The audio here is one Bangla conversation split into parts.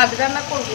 আজ রান্না করব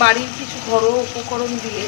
বাড়ির কিছু ঘরোয়া উপকরণ দিয়ে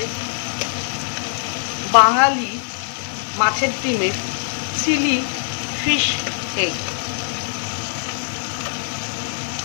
বাঙালি মাছের ডিমের চিলি ফিশ এগ।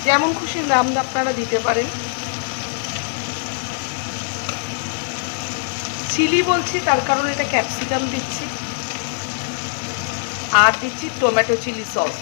যেমন খুশি নাম আপনারা দিতে পারেন। চিলি বলছি তার কারণ এটা ক্যাপসিকাম দিচ্ছি, আর দিচ্ছি tomato chilli sauce,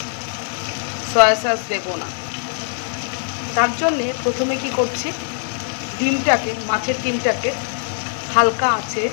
soya sauce দেব না। তার জন্যে প্রথমে কি করছি, মাছের ডিমটাকে হালকা আঁচে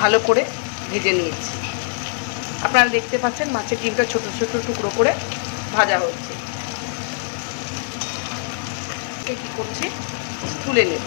ভালো করে ভেজে নিয়েছি। আপনারা দেখতে পাচ্ছেন মাছের ডিমটা ছোট ছোট টুকরো করে ভাজা হচ্ছে। কি করছি, তুলে নেব।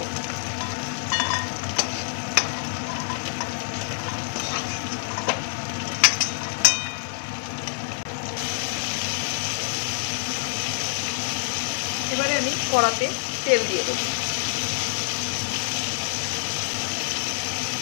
এবারে আমি কড়াতে তেল দিয়ে দেব।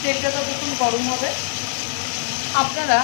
তেলটা যতক্ষণ গরম হবে, আপনারা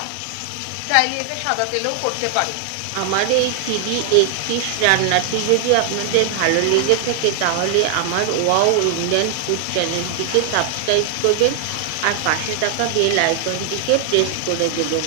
চাইলে এটা সাদা তেলেও করতে পারেন। আমার এই চিলি এগ ফিশ রান্নাটি যদি আপনাদের ভালো লেগে থাকে তাহলে আমার ওয়াও ইন্ডিয়ান ফুড চ্যানেলটিকে সাবস্ক্রাইব করবেন আর পাশে থাকা বেল আইকনটিকে প্রেস করে দেবেন।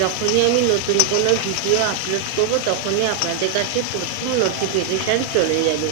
যখনই আমি নতুন কোনো ভিডিও আপলোড করব তখনই আপনাদের কাছে প্রথম নোটিফিকেশান চলে যাবে।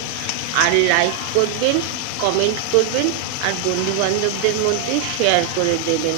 আর লাইক করবেন, কমেন্ট করবেন আর বন্ধুবান্ধবদের মধ্যে শেয়ার করে দেবেন।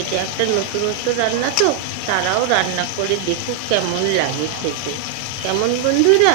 এটা একটা নতুনত্ব রান্না, তো তারাও রান্না করে দেখুক কেমন লাগে খেতে। কেমন বন্ধুরা?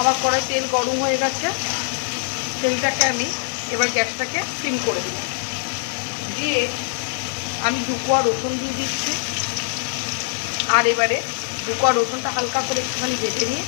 আমার কড়াই তেল গরম হয়ে গেছে। তেলটাকে আমি এবার গ্যাসটাকে সিম করে দিই। দিয়ে আমি 2 কোয়া রসুন দিয়ে দিচ্ছি। আর এবারে 2 কোয়া রসুনটা হালকা করে একটুখানি ভেজে নিয়ে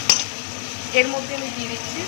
এর মধ্যে আমি দিয়ে দিচ্ছি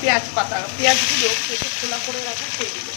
পেঁয়াজ পাতা, পেঁয়াজগুলো কেটে খোলা করে রাখা সেইগুলো।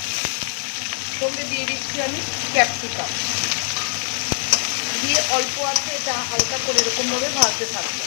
সঙ্গে দিয়ে দিচ্ছি আমি ক্যাপসিকাম দিয়ে অল্প আছে এটা হালকা করে এরকমভাবে ভাজতে থাকবে।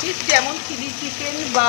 ঠিক যেমন চিলি চিকেন বা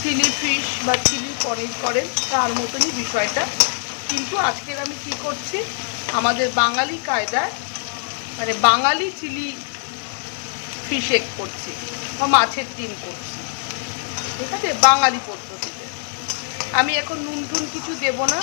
চিলি ফিশ বা চিলি পনির করেন তার মতনই বিষয়টা, কিন্তু আজকের আমি কি করছি, আমাদের বাঙালি কায়দায় মানে বাঙালি চিলি ফিশ এগ করছি বা মাছের ডিম করছি, ঠিক আছে, বাঙালি পদ্ধতিতে। আমি এখন নুন টুন কিছু দেব না,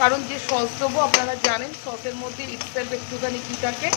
কারণ যে সস দেবো আপনারা জানেন সসের মধ্যে ইটসেলফ একটুখানি কী থাকে,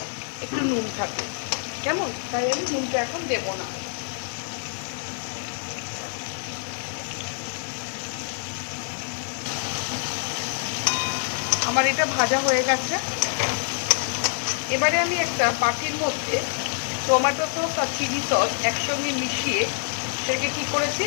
একটু নুন থাকে, কেমন, তাই আমি নুনটা এখন দেব না। আমার এটা ভাজা হয়ে গেছে। এবারে আমি একটা বাটির মধ্যে টমেটো সস আর চিলি সস একসঙ্গে মিশিয়ে সেটাকে কী করেছি,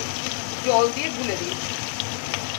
জল দিয়ে গুলে দিয়েছি।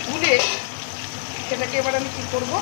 গুলে সেটাকে এবার আমি কী করবো,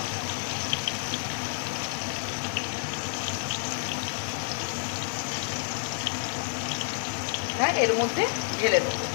হ্যাঁ এর মধ্যে ঢেলে দেবো।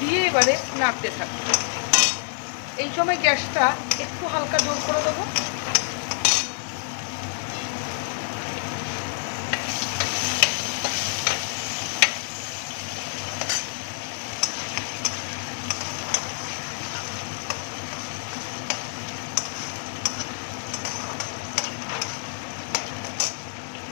দিয়ে এবারে নাড়তে থাকবো। এই সময় গ্যাসটা একটু হালকা জোর করে দেবো।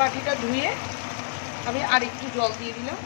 বাটিটা ধুয়ে আমি আর একটু জল দিয়ে দিলাম।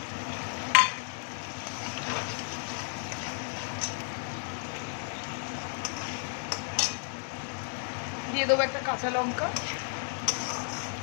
দিয়ে দেবো একটা কাঁচা লঙ্কা।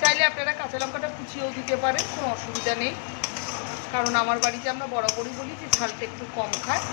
চাইলে আপনারা কাঁচা লঙ্কাটা কুচিয়েও দিতে পারেন, কোনো অসুবিধা নেই, কারণ আমার বাড়িতে আমরা বরাবরই বলি যে ঝালটা একটু কম খায়।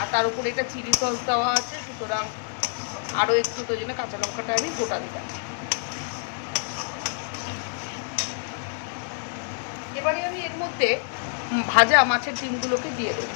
আর তার উপরে এটা চিলি সস দেওয়া আছে, সুতরাং আরও একটু, তো জন্য কাঁচা লঙ্কাটা আমি গোটা দিলাম। এবারে আমি এর মধ্যে ভাজা মাছের ডিমগুলোকে দিয়ে দেবো।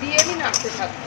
দিয়ে আমি নাড়তে থাকবো।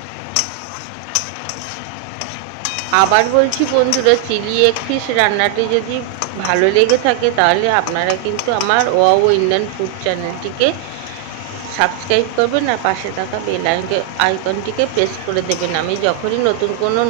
আবার বলছি বন্ধুরা, চিলি এগ ফিশ রান্নাটি যদি ভালো লেগে থাকে তাহলে আপনারা কিন্তু আমার ওয়াও ইন্ডিয়ান ফুড চ্যানেলটিকে সাবস্ক্রাইব করবেন আর পাশে থাকা বেল আইকনটিকে প্রেস করে দেবেন। আমি যখনই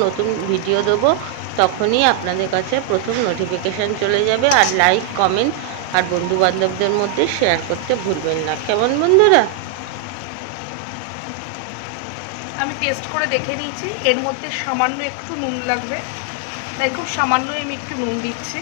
নতুন ভিডিও দেবো তখনই আপনাদের কাছে প্রথম নোটিফিকেশান চলে যাবে। আর লাইক, কমেন্ট আর বন্ধুবান্ধবদের মধ্যে শেয়ার করতে ভুলবেন না। কেমন বন্ধুরা? আমি টেস্ট করে দেখে নিয়েছি, এর মধ্যে সামান্য একটু নুন লাগবে, তাই খুব সামান্যই আমি একটু নুন দিচ্ছি।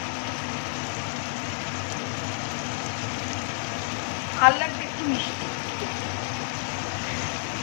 আর লাগবে একটু মিষ্টি,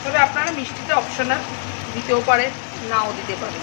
তবে আপনারা মিষ্টিটা অপশনাল, দিতেও পারেন নাও দিতে পারেন।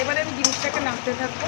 এবারে আমি জিনিসটাকে নাড়তে থাকবো।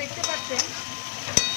দেখতে পাচ্ছেন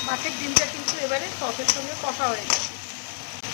মাছের ডিমটা কিন্তু এবারে সসের সঙ্গে কষা হয়ে গেছে।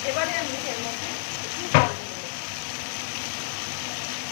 এবারে আমি এর মধ্যে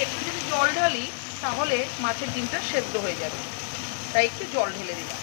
একটু যদি জল ঢালি তাহলে মাছের ডিমটা সেদ্ধ হয়ে যাবে, তাই একটু জল ঢেলে দিলাম।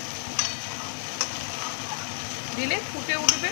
দিলে ফুটে উঠবে,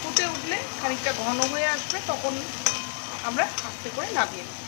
ফুটে উঠলে খানিকটা ঘন হয়ে আসবে, তখন আমরা আস্তে করে নামিয়ে নেব।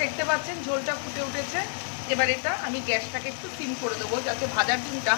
দেখতে পাচ্ছেন ঝোলটা ফুটে উঠেছে। এবার এটা আমি গ্যাসটাকে একটু সিম করে দেবো, যাতে ভাজার ডিমটা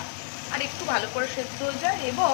আর একটু ভালো করে সেদ্ধ হয়ে যায় এবং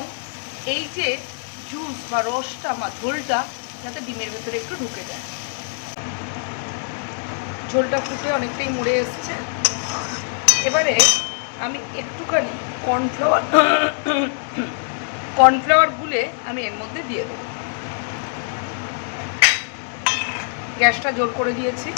এই যে জুস বা রসটা বা ঝোলটা যাতে ডিমের ভেতরে একটু ঢুকে যায়। ঝোলটা ফুটে অনেকটাই মরে এসছে। এবারে আমি একটুখানি কর্নফ্লাওয়ার গুলে আমি এর মধ্যে দিয়ে দেবো। গ্যাসটা জোর করে দিয়েছি।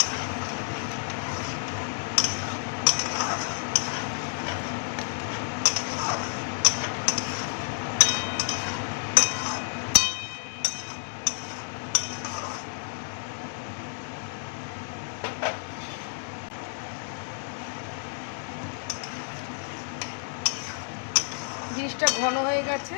জিনিসটা ঘন হয়ে গেছে।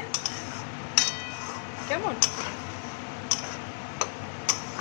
কেমন?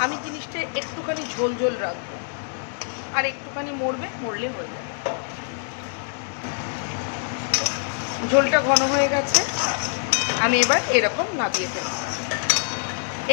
আমি জিনিসটা একটুখানি ঝোল ঝোল রাখবো, আর একটুখানি মরলে হয়ে যাবে। ঝোলটা ঘন হয়ে গেছে, আমি এবার এরকম নামিয়ে ফেলব।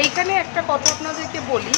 এইখানে একটা কথা আপনাদেরকে বলি,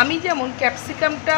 আমি যেমন ক্যাপসিকামটা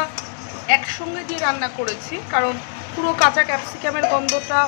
একসঙ্গে দিয়ে রান্না করেছি, কারণ পুরো কাঁচা ক্যাপসিকামের গন্ধটা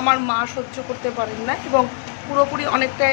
আমার মা সহ্য করতে পারেন না, এবং পুরোপুরি অনেকটা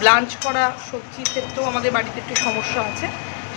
ব্লাঞ্চ করা সবজির ক্ষেত্রেও আমাদের বাড়িতে একটু সমস্যা আছে,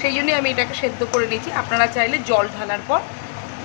সেই জন্যই আমি এটাকে সেদ্ধ করে নিয়েছি। আপনারা চাইলে জল ঢালার পর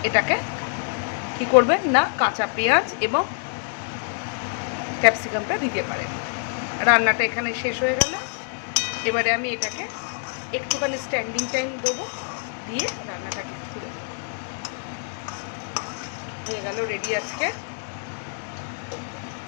এটাকে কি করবেন না, কাঁচা পেঁয়াজ এবং ক্যাপসিকামটা দিতে পারেন। রান্নাটা এখানে শেষ হয়ে গেল। এবারে আমি এটাকে একটুখানি স্ট্যান্ডিং টাইম দেবো, দিয়ে রান্নাটাকে তুলে দেবো। হয়ে গেল রেডি আজকে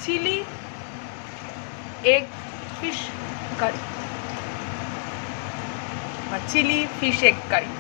চিলি এগ ফিশ কারি বা চিলি ফিশ এগ কারি।